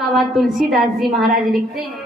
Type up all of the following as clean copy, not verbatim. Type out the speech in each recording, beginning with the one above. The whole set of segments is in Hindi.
बाबा तुलसीदास जी महाराज लिखते हैं,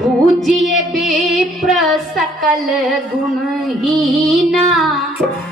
पूजिए विप्र सकल गुणहीना,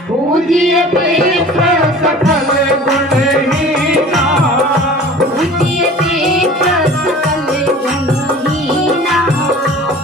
पूजिए विप्र सकल गुणहीना, पूजिए विप्र सकल गुणहीना,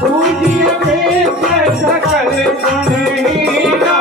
पूजिए विप्र सकल गुणहीना,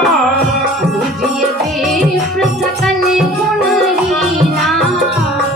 पूजिए विप्र सकल गुणहीना,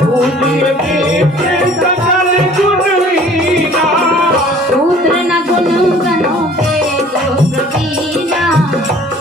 पूजिए विप्र सकल गुणहीना, शूद्र न गुण गनो वेद प्रवीणा,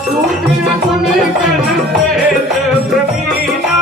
शूद्र न गुण गनो वेद प्रवीणा।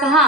कहा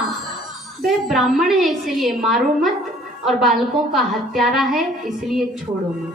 वह ब्राह्मण है इसलिए मारो मत, और बालकों का हत्यारा है इसलिए छोड़ो मत।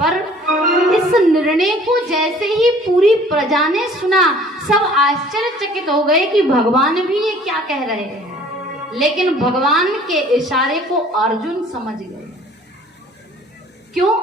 पर इस निर्णय को जैसे ही पूरी प्रजा ने सुना, सब आश्चर्यचकित हो गए कि भगवान भी ये क्या कह रहे हैं। लेकिन भगवान के इशारे को अर्जुन समझ गए। क्यों?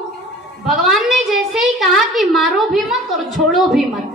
भगवान ने जैसे ही कहा कि मारो भी मत और छोड़ो भी मत,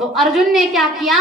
तो अर्जुन ने क्या किया?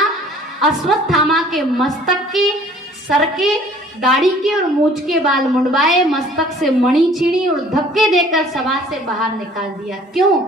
अश्वत्थामा के मस्तक के, सर के, दाढ़ी के और मूंछ के बाल मुंडवाए, मस्तक से मणि छीनी और धक्के देकर सभा से बाहर निकाल दिया। क्यों?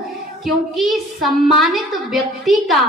क्योंकि सम्मानित व्यक्ति का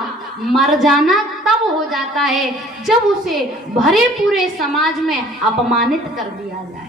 मर जाना तब हो जाता है जब उसे भरे पूरे समाज में अपमानित कर दिया जाए।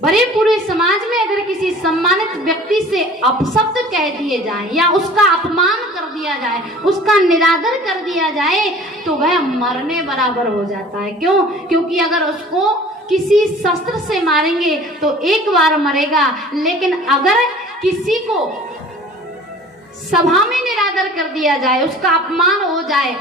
भरे पूरे समाज में अगर किसी सम्मानित व्यक्ति से अपशब्द कह दिए जाए या उसका अपमान कर दिया जाए, उसका निरादर कर दिया जाए, तो वह मरने बराबर हो जाता है। क्यों? क्योंकि अगर उसको किसी शस्त्र से मारेंगे तो एक बार मरेगा, लेकिन अगर किसी को सभा में निरादर कर दिया जाए, उसका अपमान हो जाए,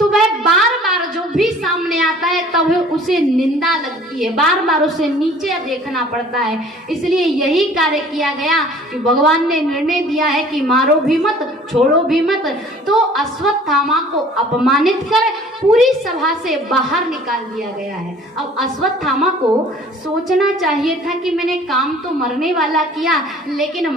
तो वह बार बार जो भी सामने आता है तब उसे निंदा लगती है, बार बार उसे नीचे देखना पड़ता है। इसलिए यही कार्य किया गया कि भगवान ने निर्णय दिया है कि मारो भी मत, छोड़ो भी मत। तो अश्वत्थामा को अपमानित कर पूरी सभा से बाहर निकाल दिया गया है। अब अश्वत्थामा को सोचना चाहिए था कि मैंने काम तो मरने वाला किया, लेकिन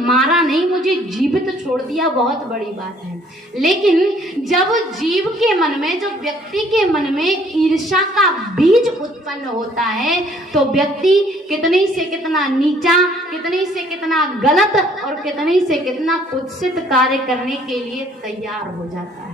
मारा नहीं, मुझे जीवित छोड़ दिया, बहुत बड़ी बात है। लेकिन जब जीव के मन में, जब व्यक्ति के मन में ईर्ष्या का बीज उत्पन्न होता है, तो व्यक्ति कितने से कितना नीचा, कितने से कितना गलत और कितने से कितना कुत्सित कार्य करने के लिए तैयार हो जाता है।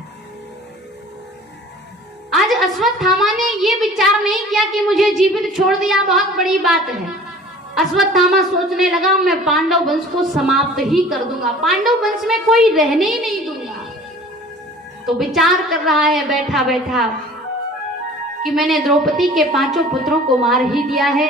आज अश्वत्थामा ने ये विचार नहीं किया कि मुझे जीवित छोड़ दिया, बहुत बड़ी बात है। अश्वत्थामा सोचने लगा मैं पांडव वंश को समाप्त ही कर दूंगा, पांडव वंश में कोई रहने ही नहीं दूंगा। तो विचार कर रहा है बैठा बैठा कि मैंने द्रौपदी के 5 पुत्रों को मार ही दिया है,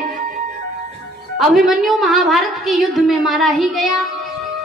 अभिमन्यु महाभारत के युद्ध में मारा ही गया,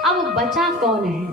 अब बचा कौन है?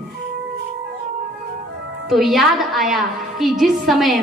तो याद आया कि जिस समय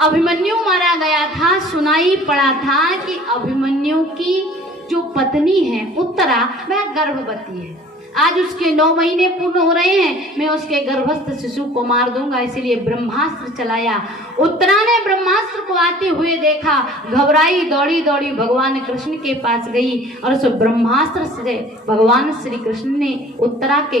अभिमन्यु मारा गया था, सुनाई पड़ा था कि अभिमन्यु की जो पत्नी है उत्तरा, वह गर्भवती है। आज उसके 9 महीने पूर्ण हो रहे हैं, मैं उसके गर्भस्थ शिशु को मार दूंगा, इसलिए ब्रह्मास्त्र चलाया। उत्तरा ने ब्रह्मास्त्र को आते हुए देखा, घबराई, दौड़ी दौड़ी भगवान कृष्ण के पास गई और उस ब्रह्मास्त्र से भगवान श्री कृष्ण ने उत्तरा के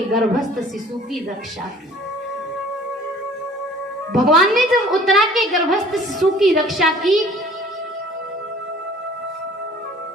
गर्भस्थ शिशु की रक्षा की। भगवान ने जब उत्तरा के गर्भस्थ शिशु की रक्षा की,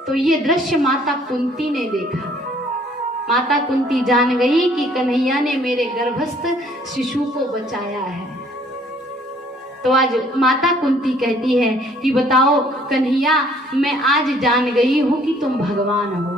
तो ये दृश्य माता कुंती ने देखा। माता कुंती जान गई कि कन्हैया ने मेरे गर्भस्थ शिशु को बचाया है। तो आज माता कुंती कहती है कि बताओ कन्हैया, मैं आज जान गई हूँ कि तुम भगवान हो।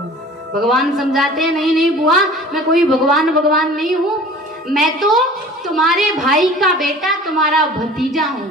भगवान समझाते हैं, नहीं नहीं बुआ, मैं कोई भगवान नहीं हूँ, मैं तो तुम्हारे भाई का बेटा, तुम्हारा भतीजा हूँ।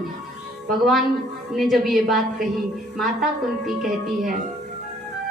भगवान ने जब ये बात कही, माता कुंती कहती है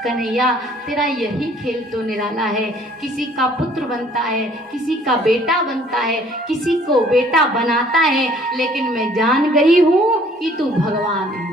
कन्हैया, तेरा यही खेल तो निराला है, किसी का पुत्र बनता है, किसी का बेटा बनता है, किसी को बेटा बनाता है, लेकिन मैं जान गई हूं कि तू भगवान है।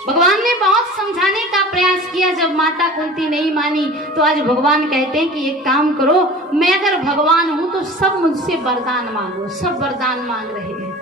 भगवान ने बहुत समझाने का प्रयास किया, जब माता कुंती नहीं मानी तो आज भगवान कहते हैं कि एक काम करो, मैं अगर भगवान हूं तो सब मुझसे वरदान मांगो। सब वरदान मांग रहे हैं।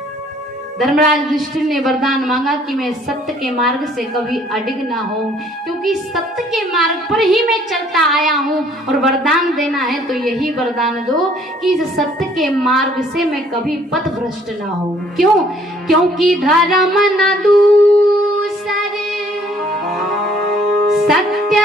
धर्मराज युधिष्ठिर ने वरदान मांगा कि मैं सत्य के मार्ग से कभी अडिग ना हो, क्योंकि सत्य के मार्ग पर ही मैं चलता आया हूं, और वरदान देना है तो यही वरदान दो कि इस सत्य के मार्ग से मैं कभी पथ भ्रष्ट ना हो। क्यों? क्योंकि धर्म न दूसरे सत्य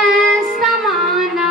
समाना,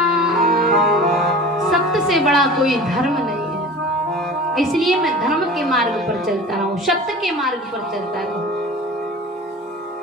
सत्य से बड़ा कोई धर्म नहीं है, इसलिए मैं धर्म के मार्ग पर चलता रहूं, सत्य के मार्ग पर चलता रहूं।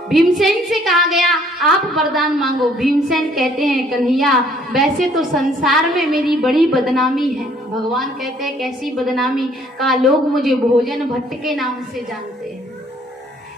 भीमसेन से कहा गया आप वरदान मांगो। भीमसेन कहते हैं कन्हैया वैसे तो संसार में मेरी बड़ी बदनामी है। भगवान कहते हैं कैसी बदनामी? कहा लोग मुझे भोजन भट्ट के नाम से जानते हैं,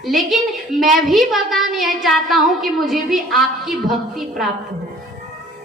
लेकिन मैं भी वरदान यह चाहता हूं कि मुझे भी आपकी भक्ति प्राप्त हो।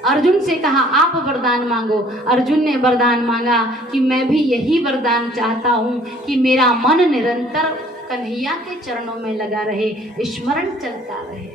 अर्जुन से कहा आप वरदान मांगो। अर्जुन ने वरदान मांगा कि मैं भी यही वरदान चाहता हूं कि मेरा मन निरंतर कन्हैया के चरणों में लगा रहे, स्मरण चलता रहे।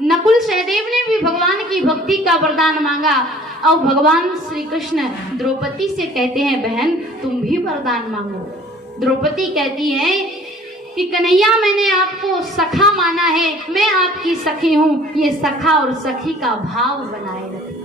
नकुल सहदेव ने भी भगवान की भक्ति का वरदान मांगा, और भगवान श्री कृष्ण द्रौपदी से कहते हैं बहन तुम भी वरदान मांगो। द्रौपदी कहती है कि कन्हैया मैंने आपको सखा माना है, मैं आपकी सखी हूँ, ये सखा और सखी का भाव बनाए रखना।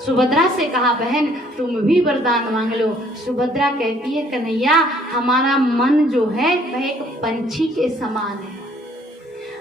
सुभद्रा से कहा बहन तुम भी वरदान मांग लो। सुभद्रा कहती है कन्हैया हमारा मन जो है वह एक पंछी के समान है,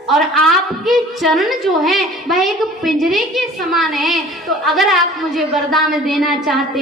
और आपके चरण जो है वह एक पिंजरे के समान है, तो अगर आप मुझे वरदान देना चाहते हैं